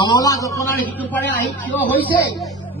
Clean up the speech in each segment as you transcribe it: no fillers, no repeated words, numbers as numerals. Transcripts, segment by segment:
নঙলা জপনাৰ সিটো পাৰে আহি থিয় হৈছে।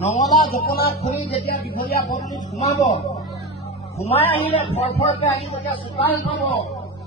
নঙলা জপনাৰ খুলি যেতিয়া দীঘলীয়া পথটোত সোমাই আহিলে ফৰফৰকে আহি যেতিয়া চোতাল পাব,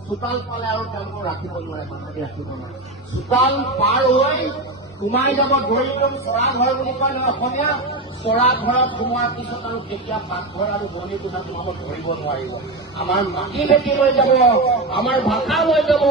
চোতাল পালে আৰু তেওঁলোকক ৰাখিব নোৱাৰে, মানুহকে ৰাখিব নোৱাৰে। চোতাল পাৰ হৈ সোমাই যাব দৈৰিকম চৰা ঘৰ বুলি কয় নহয় অসমীয়া। চৰা ঘৰত সোমোৱাৰ পিছত আৰু কেতিয়া পাকঘৰ আৰু বনি কোঠা সোমাব ধৰিব নোৱাৰিব। আমাৰ মাটি ভেটি লৈ যাব, আমাৰ ভাষা লৈ যাব,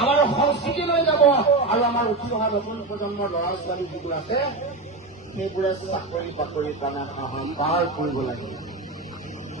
আমাৰ সংস্কৃতি লৈ যাব, আৰু আমাৰ উঠি অহা নতুন প্ৰজন্মৰ ল'ৰা ছোৱালী যিবোৰ আছে সেইবোৰে চাকৰি বাকৰিৰ কাৰণে হাহাকাৰ কৰিব লাগে।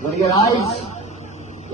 গতিকে ৰাইজ,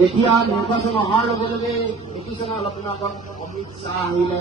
এতিয়া নিৰ্বাচন অহাৰ লগে লগে দেখিছে ন অলপ দিনৰ আগত অমিত শ্বাহ আহিলে,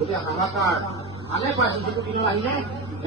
এতিয়া হাহাকাৰ ভালে পাইছে। যিটো দিনত আহিলে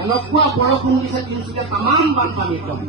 এনেকুৱা বৰষুণ দিছে, তিনিচুকীয়া তামাম বানপানী একদম।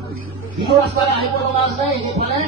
যিটো ৰাস্তাৰে আহিব লগা আছিলে সেইফালে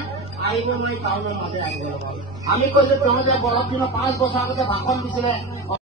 আহিব নোৱাৰি, টাউনৰ মাজে আহিব লগা হ'ল। আমি কৈছো তেওঁ যে অলপ দিনৰ 5 বছৰ আগতে ভাষণ দিছিলে